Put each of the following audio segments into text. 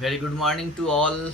Very good morning to all.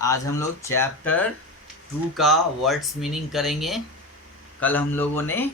आज हम लोग चैप्टर 2 का वर्ड्स मीनिंग करेंगे। कल हम लोगों ने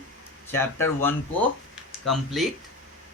चैप्टर 1 को कंप्लीट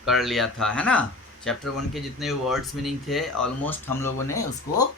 कर लिया था, है ना। चैप्टर 1 के जितने भी वर्ड्स मीनिंग थे ऑलमोस्ट हम लोगों ने उसको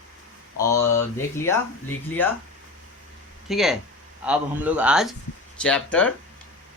और देख लिया, लिख लिया। ठीक है, अब हम लोग आज चैप्टर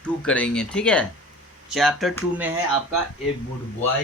2 करेंगे। ठीक है, चैप्टर 2 में है आपका ए गुड बॉय,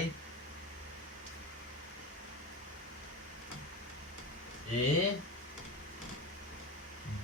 ए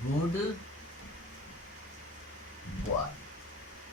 गुड बॉय।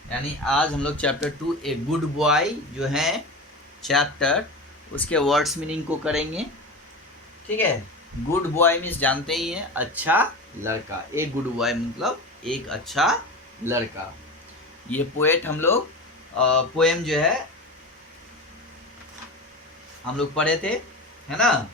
यानी आज हम लोग चैप्टर 2 ए गुड बॉय जो है चैप्टर, उसके वर्ड्स मीनिंग को करेंगे। ठीक है, गुड बॉय मीन्स जानते ही हैं, अच्छा लड़का। ए गुड बॉय मतलब एक अच्छा लड़का। ये पोएट हम लोग पोएम जो है हम लोग पढ़े थे, है ना।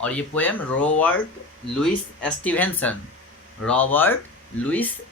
और ये पोएम रॉबर्ट लुइस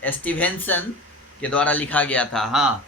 स्टीवेंसन के द्वारा लिखा गया था। हाँ,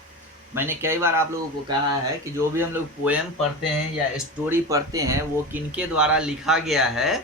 मैंने कई बार आप लोगों को कहा है कि जो भी हम लोग पोएम पढ़ते हैं या स्टोरी पढ़ते हैं वो किनके द्वारा लिखा गया है,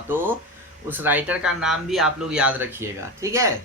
तो उस राइटर का नाम भी आप लोग याद रखिएगा। ठीक है,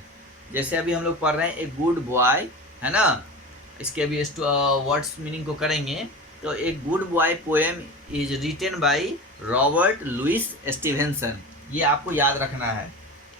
जैसे अभी हम लोग पढ़ रहे हैं ए गुड बॉय, है ना। इसके अभी वर्ड्स मीनिंग को करेंगे। तो a good boy poem is written by Robert Louis Stevenson. ये आपको याद रखना है।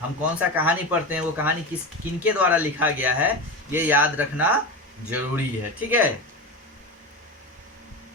हम कौन सा कहानी पढ़ते हैं, वो कहानी किनके द्वारा लिखा गया है, ये याद रखना जरूरी है। ठीक है,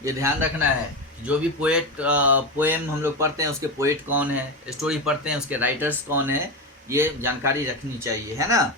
ये ध्यान रखना है। जो भी पोएम हम लोग पढ़ते हैं उसके पोएट कौन है, स्टोरी पढ़ते हैं उसके राइटर्स कौन है, ये जानकारी रखनी चाहिए, है ना।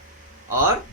और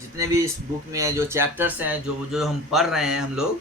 जितने भी इस बुक में जो चैप्टर्स हैं जो जो हम पढ़ रहे हैं हम लोग,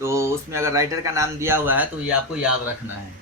तो उसमें अगर राइटर का नाम दिया हुआ है तो ये आपको याद रखना है।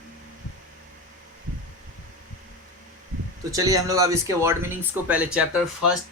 तो चलिए हम लोग अब इसके वर्ड मीनिंग्स को, पहले चैप्टर फर्स्ट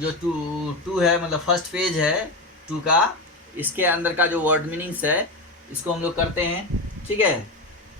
जो टू है, मतलब फर्स्ट पेज है 2 का, इसके अंदर का जो वर्ड मीनिंग्स है इसको हम लोग करते हैं। ठीक है,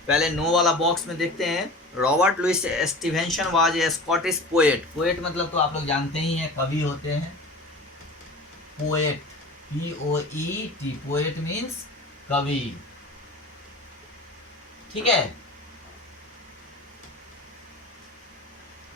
पहले नो वाला बॉक्स में देखते हैं। Robert Louis Stevenson was a Scottish poet. Poet मतलब तो आप लोग जानते ही हैं, कवि होते हैं। पोएट, POET, पोएट मीन्स कवि। ठीक है,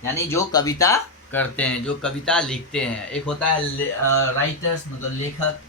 यानी जो कविता करते हैं, जो कविता लिखते हैं। एक होता है राइटर्स मतलब लेखक,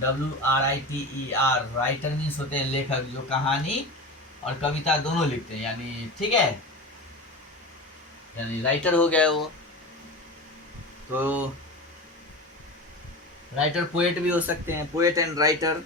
WRITER, राइटर मीन्स होते हैं लेखक, जो कहानी और कविता दोनों लिखते हैं, यानी ठीक है, यानी राइटर हो गए वो। तो राइटर पोएट भी हो सकते हैं, poet and writer.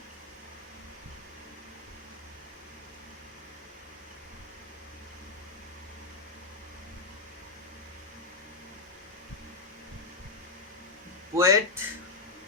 Poet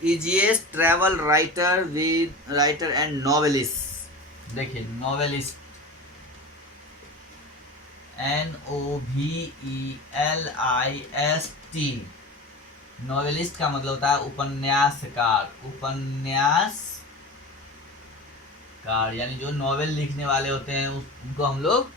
is a travel writer and novelist. देखिए नॉवेलिस्ट, NOVELIST। नॉवेलिस्ट का मतलब होता है उपन्यासकार। उपन्यासकार यानी जो नॉवेल लिखने वाले होते हैं उनको हम लोग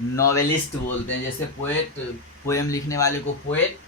नॉवेलिस्ट बोलते हैं। जैसे पोएम लिखने वाले को पोएट,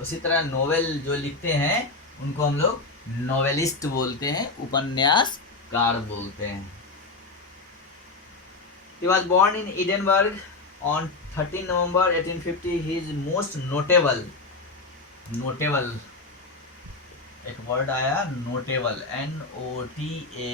उसी तरह नॉवेल जो लिखते हैं उनको हम लोग नॉवेलिस्ट बोलते हैं, उपन्यासकार बोलते हैं। He was born in Edinburgh on 13 November 1850. He is most notable, एक वर्ड आया नोटेबल, NOTABLE।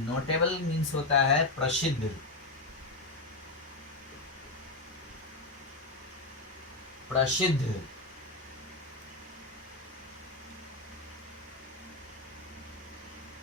नोटेबल मीन्स होता है प्रसिद्ध,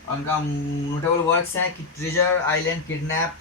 उनका नोटेबल वर्क्स हैं कि Treasure Island, kidnap,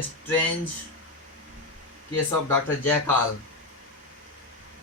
strange case of doctor Jekyll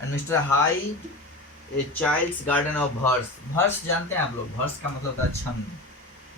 and mister Hyde, a child's garden of verse. Verse जानते हैं आप लोग, वर्स का मतलब होता है छंद,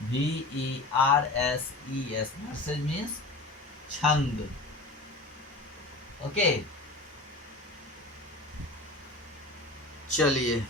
VERSES। वर्सेज मीन्स छंद। ओके, चलिए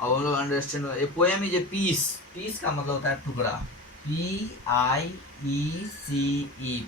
अब हम लोग understand. A poem is a piece. Piece का मतलब होता है टुकड़ा, PIECE।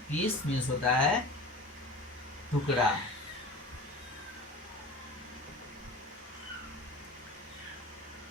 पीस मीन्स होता है टुकड़ा।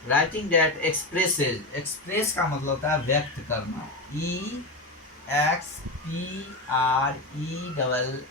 राइटिंग दैट एक्सप्रेसेज, एक्सप्रेस का मतलब होता है व्यक्त करना,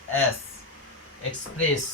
EXPRESS, एक्सप्रेस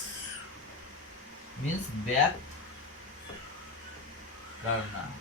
मीन्स व्यक्त करना।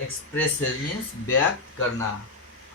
एक्सप्रेसेज मीन्स व्यक्त करना।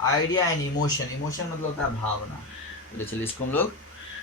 आइडिया एंड इमोशन, इमोशन मतलब होता है भावना। चलिए इसको हम लोग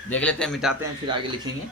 देख लेते हैं, मिटाते हैं, फिर आगे लिखेंगे।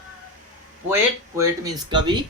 पोएट, पोएट मीन्स कवि।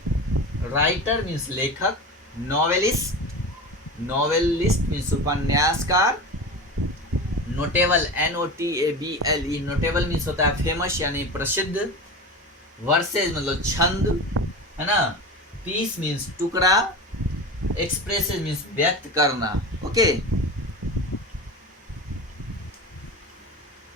राइटर मीन्स लेखक। नॉवेलिस्ट, नॉवेलिस्ट मीन्स उपन्यासकार। नोटेबल, NOTABLE, नोटेबल मीन्स होता है फेमस यानी प्रसिद्ध। वर्सेज मतलब छंद, है ना। पीस मीन्स टुकड़ा। एक्सप्रेसेस मीन्स व्यक्त करना। Okay,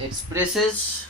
expresses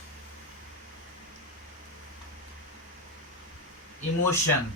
emotion.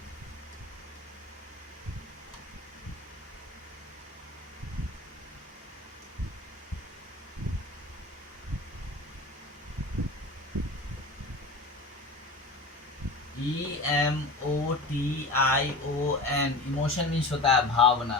EMOTION, emotion means होता है भावना,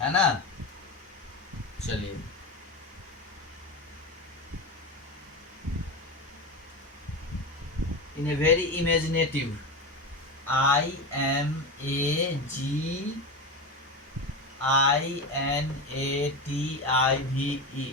है ना। चलिए, in a very imaginative, IMAGINATIVE,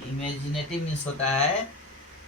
imaginative means होता है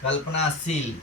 कल्पनाशील,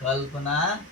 कल्पनाशील।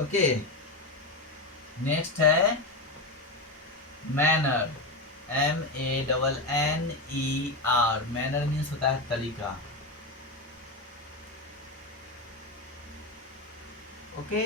ओके, नेक्स्ट है मैनर, MANNER, मैनर मीन्स होता है तरीका। Okay,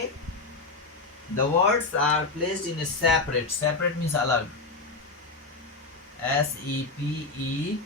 the words are placed in a separate, separate means अलग, SEPARATE,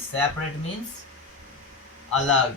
सेपरेट मीन्स अलग।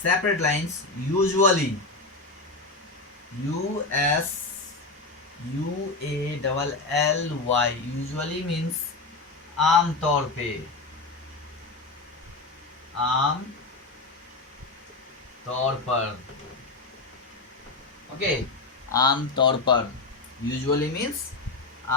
Separate lines usually, USUALLY, usually means आम तौर पे, आम तौर पर। ओके, आम तौर पर, usually means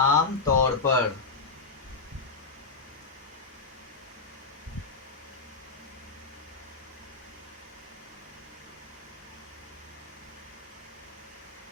आम तौर पर।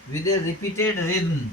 with a repeated rhythm,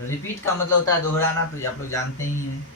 repeat का मतलब होता है दोहराना, तो आप लोग जानते ही हैं।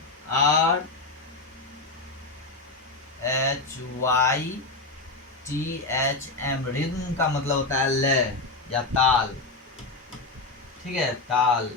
RHYTHM, रिदम का मतलब होता है लय या ताल, ठीक है, ताल।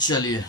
चलिए,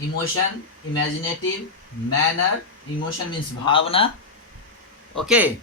emotion, imaginative, manner, emotion means भावना। ओके,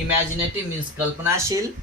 इमेजिनेटिव मीन्स कल्पनाशील।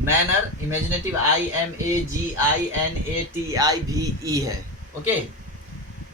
मैनर, इमेजिनेटिव IMAGINATIVE है। Okay,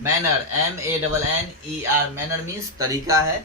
manner MANNER, manner means तरीका है।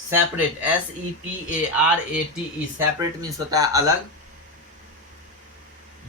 सेपरेट, SEPARATE, सेपरेट मीन्स होता है अलग।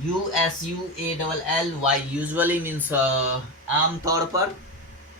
USUALLY, यूजुअली मीन्स आम तौर पर,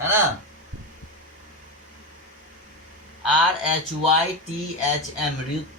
है ना। RHYTHM,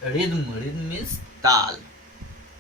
रिदम, रिदम मीन्स ताल।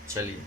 चलिए,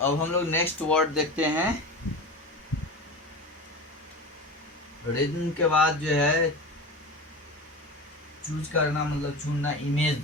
अब हम लोग नेक्स्ट वर्ड देखते हैं। रिदम के बाद जो है चूज करना मतलब चुनना, इमेज,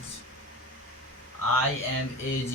IMAGE,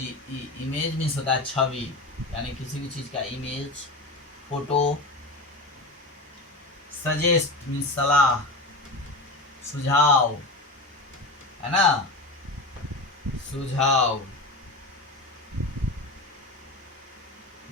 इमेज मीन्स होता है छवि, यानी किसी भी चीज का इमेज, फोटो। सजेस्ट मीन्स सलाह, सुझाव, है ना, सुझाव,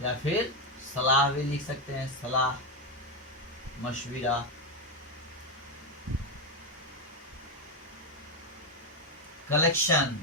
या फिर सलाह भी लिख सकते हैं, सलाह, मशविरा। कलेक्शन,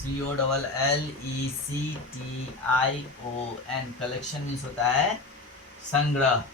COLLECTION, कलेक्शन मीन्स होता है संग्रह।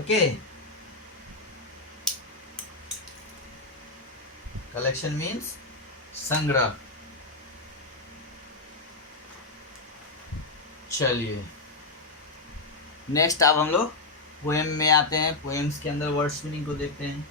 ओके, कलेक्शन मीन्स संग्रह। चलिए नेक्स्ट अब हम लोग पोएम में आते हैं। पोएम्स के अंदर वर्ड्स मीनिंग को देखते हैं।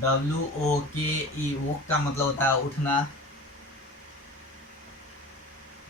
WOKE, वोक का मतलब होता है उठना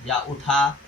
या उठा।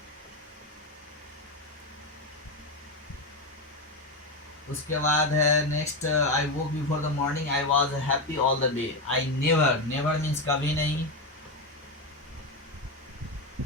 उसके बाद है next, I woke before the morning, I was happy all the day. I never, never means कभी नहीं,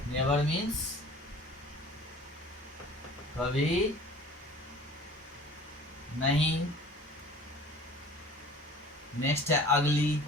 नेवर मीन्स कभी नहीं। नेक्स्ट है अगली,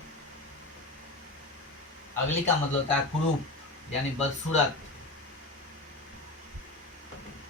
अगली का मतलब होता है कुरूप, यानी बदसूरत,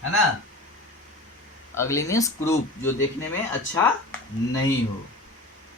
है ना। अगली मीन्स कुरूप, जो देखने में अच्छा नहीं हो।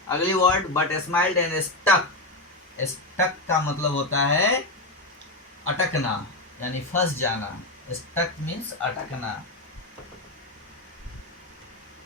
अगली word but smiled and stuck, stuck का मतलब होता है अटकना, यानी फंस जाना। स्टक मीन्स अटकना,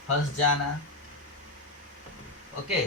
फंस जाना। ओके,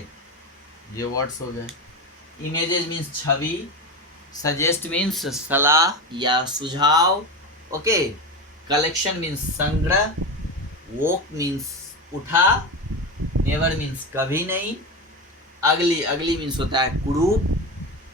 ये वर्ड्स हो गए। इमेजेस मीन्स छवि, सजेस्ट मीन्स सलाह या सुझाव। ओके, कलेक्शन मीन्स संग्रह, वॉक मीन्स उठा, नेवर मीन्स कभी नहीं, अगली, अगली मीन्स होता है कुरूप,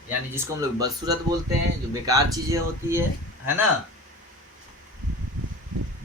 यानी जिसको हम लोग बदसूरत बोलते हैं, जो बेकार चीजें होती है ना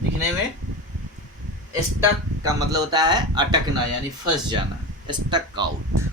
दिखने में। स्टक का मतलब होता है अटकना, यानी फंस जाना, स्टक आउट।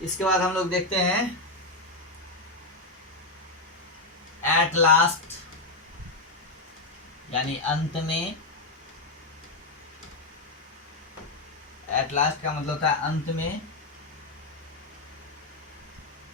इसके बाद हम लोग देखते हैं एट लास्ट, यानी अंत में। एट लास्ट का मतलब होता है अंत में,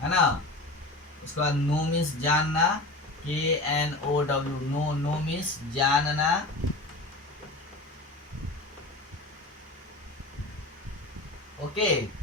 है ना। उसके बाद नो मीन्स जानना, KNOW, नो, नो मीन्स जानना। ओके,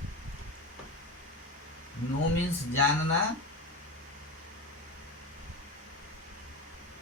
नो मीन्स जानना।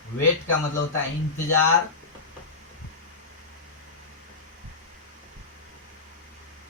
वेट का मतलब होता है इंतजार,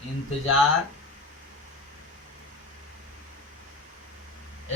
इंतजार।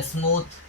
स्मूथ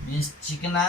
मीन्स चिकना।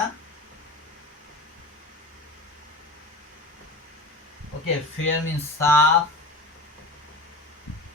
ओके, फेयर मीन्स साफ,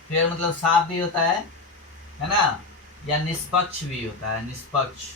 फेयर मतलब साफ भी होता है ना, या निष्पक्ष भी होता है, निष्पक्ष।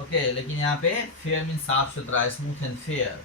ओके, लेकिन यहाँ पे फेयर मीन्स साफ सुथरा, smooth and fair.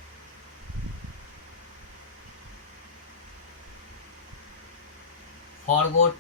Forgot,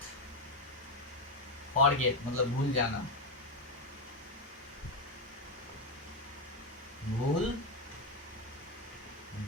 forget मतलब भूल जाना, भूल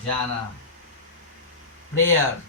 जाना। प्रेयर,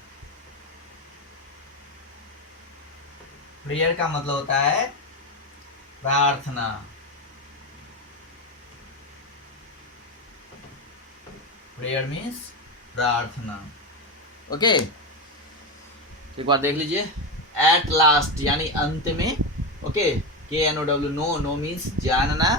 प्रेयर का मतलब होता है प्रार्थना। प्रेयर मीन्स प्रार्थना। ओके, एक बार देख लीजिए। एट लास्ट यानी अंत में। Okay, KNOW, know, know means जानना।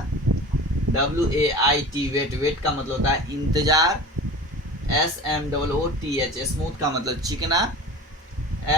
WAIT, वेट, वेट का मतलब होता है इंतजार। SMOOTH, स्मूथ का मतलब चिकना।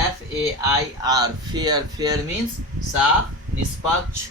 FAIR, फेयर, फेयर मीन्स साफ, निष्पक्ष।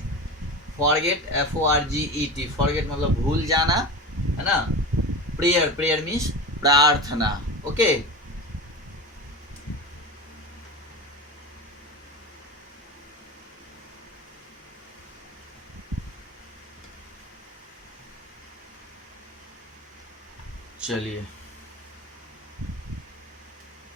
फॉरगेट, FORGET, फॉरगेट मतलब भूल जाना, है ना। प्रेयर, प्रेयर मीन्स प्रार्थना। ओके, चलिए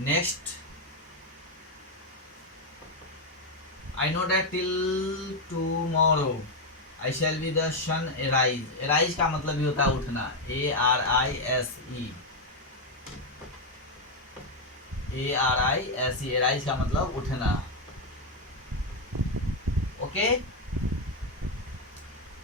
next. I know that till tomorrow I shall be the sun arise। arise का मतलब भी होता है उठना, ARISE, ARISE, arise का मतलब उठना। ओके,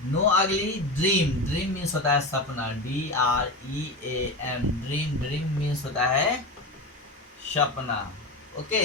नो अगली ड्रीम, ड्रीम मीन्स होता है सपना, DREAM, ड्रीम, ड्रीम मीन्स होता है सपना। Okay,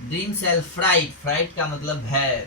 dream shall fright, fright का मतलब भय,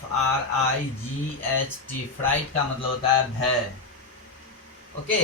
FRIGHT, फ्राइट का मतलब होता है भय। ओके,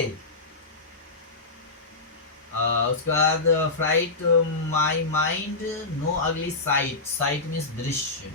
उसके बाद फ्राइट माई माइंड, नो अगली साइट, साइट मीन्स दृश्य,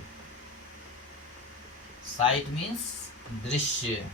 साइट मीन्स दृश्य।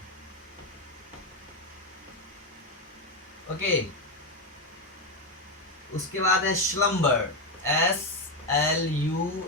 ओके, उसके बाद है स्लम्बर, SLUMBER,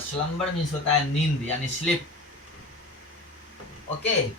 स्लम्बर मीन्स होता है नींद यानी स्लिप। ओके,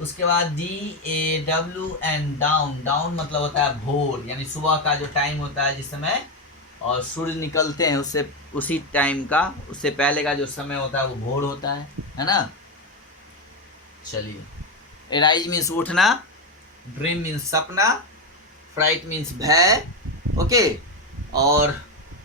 उसके बाद DAWN, डाउन, डाउन मतलब होता है भोर यानी सुबह का जो टाइम होता है जिस समय और सूर्य निकलते हैं उससे उसी टाइम का, उससे पहले का जो समय होता है वो भोर होता है ना। चलिए, एराइज मीन्स उठना, ड्रीम मीन्स सपना, फ्राइट मीन्स भय। ओके, और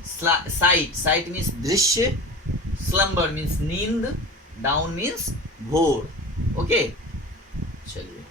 साइट, साइट मीन्स दृश्य, स्लम्बर मीन्स नींद, डाउन मीन्स भोर। ओके, चलिए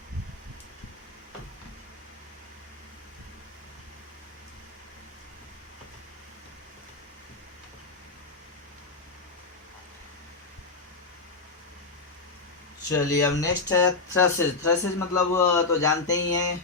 चलिए अब नेक्स्ट है थ्रसेज। थ्रसेज मतलब तो जानते ही हैं,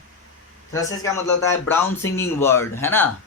थ्रसेज का मतलब होता है ब्राउन सिंगिंग बर्ड, है ना।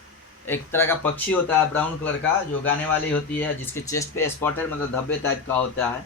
एक तरह का पक्षी होता है ब्राउन कलर का जो गाने वाली होती है, जिसके चेस्ट पे स्पॉटेड मतलब धब्बे टाइप का होता है।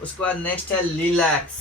उसके बाद नेक्स्ट है लिलैक्स,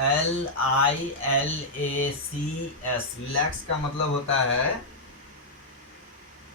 LILACS, लिलैक्स का मतलब होता है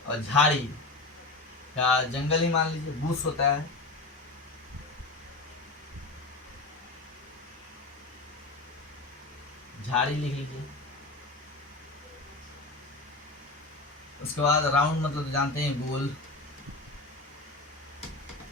और झाड़ी का, जंगल ही मान लीजिए, बूस होता है। झाड़ी लिख लीजिए। उसके बाद राउंड मतलब तो जानते हैं गोल।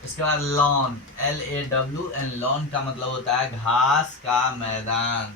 इसके बाद लॉन, LAWN, लॉन का मतलब होता है घास का मैदान।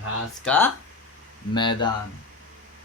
घास का मैदान।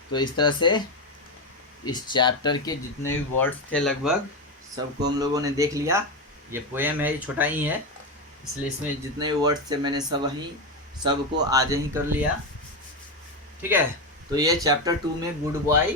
तो इस तरह से इस चैप्टर के जितने भी वर्ड्स थे लगभग सबको हम लोगों ने देख लिया। ये पोएम है, ये छोटा ही है, इसलिए इसमें जितने भी वर्ड्स थे मैंने सबको आज ही कर लिया। ठीक है, तो ये चैप्टर 2 में गुड बॉय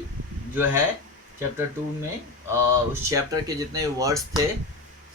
जो है, चैप्टर 2 में उस चैप्टर के जितने भी वर्ड्स थे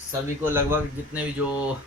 सभी को लगभग, जितने भी जो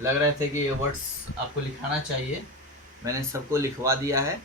लग रहे थे कि ये वर्ड्स आपको लिखाना चाहिए, मैंने सबको लिखवा दिया है।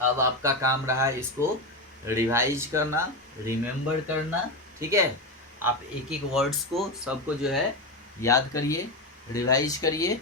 अब आपका काम रहा है इसको रिवाइज करना, रिमेंबर करना। ठीक है, आप एक एक वर्ड्स को सबको जो है याद करिए, रिवाइज करिए।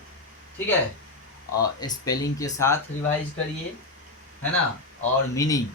ठीक है, और स्पेलिंग के साथ रिवाइज करिए, है ना, और मीनिंग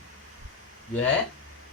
जो है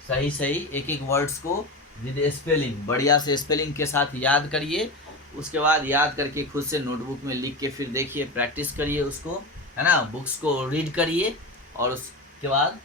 सही सही एक एक वर्ड्स को विद स्पेलिंग बढ़िया से स्पेलिंग के साथ याद करिए। उसके बाद याद करके खुद से नोटबुक में लिख के फिर देखिए, प्रैक्टिस करिए उसको, है ना, बुक्स को रीड करिए। और उसके बाद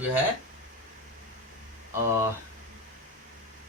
जो है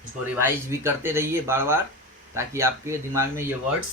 इसको रिवाइज भी करते रहिए बार बार, ताकि आपके दिमाग में ये वर्ड्स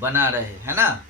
बना रहे, है ना,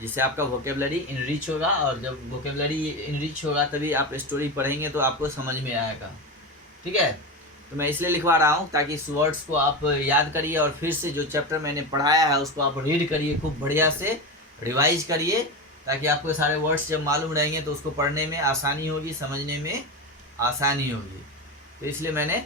जिससे आपका वोकेबलरी इनरिच होगा। और जब वोकेबलरी इनरिच होगा तभी आप स्टोरी पढ़ेंगे तो आपको समझ में आएगा। ठीक है, तो मैं इसलिए लिखवा रहा हूँ ताकि इस वर्ड्स को आप याद करिए और फिर से जो चैप्टर मैंने पढ़ाया है उसको आप रीड करिए, खूब बढ़िया से रिवाइज करिए, ताकि आपको सारे वर्ड्स जब मालूम रहेंगे तो उसको पढ़ने में आसानी होगी, समझने में आसानी होगी। तो इसलिए मैंने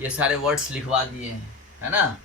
ये सारे वर्ड्स लिखवा दिए हैं, है ना।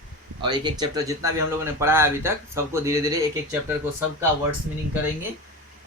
और एक एक चैप्टर जितना भी हम लोगों ने पढ़ा है अभी तक, सबको धीरे धीरे एक एक चैप्टर को सबका वर्ड्स मीनिंग करेंगे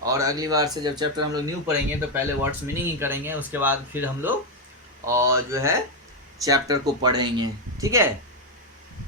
और अगली बार से जब चैप्टर हम लोग न्यू पढ़ेंगे तो पहले वर्ड्स मीनिंग ही करेंगे, उसके बाद फिर हम लोग और जो है चैप्टर को पढ़ेंगे। ठीक है,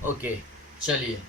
ओके, चलिए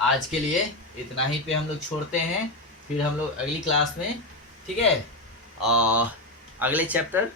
आज के लिए इतना ही पे हम लोग छोड़ते हैं, फिर हम लोग अगली क्लास में, ठीक है, अगले चैप्टर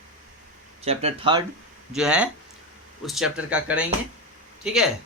3 जो है उस चैप्टर का करेंगे। ठीक है,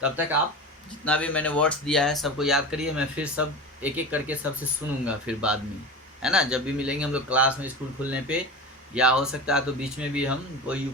तब तक आप जितना भी मैंने वर्ड्स दिया है सबको याद करिए। मैं फिर सब एक एक करके सबसे सुनूंगा फिर बाद में, है ना, जब भी मिलेंगे हम लोग क्लास में स्कूल खुलने पे, या हो सकता है तो बीच में भी हम कोई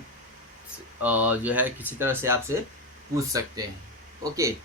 जो है किसी तरह से आपसे पूछ सकते हैं। ओके।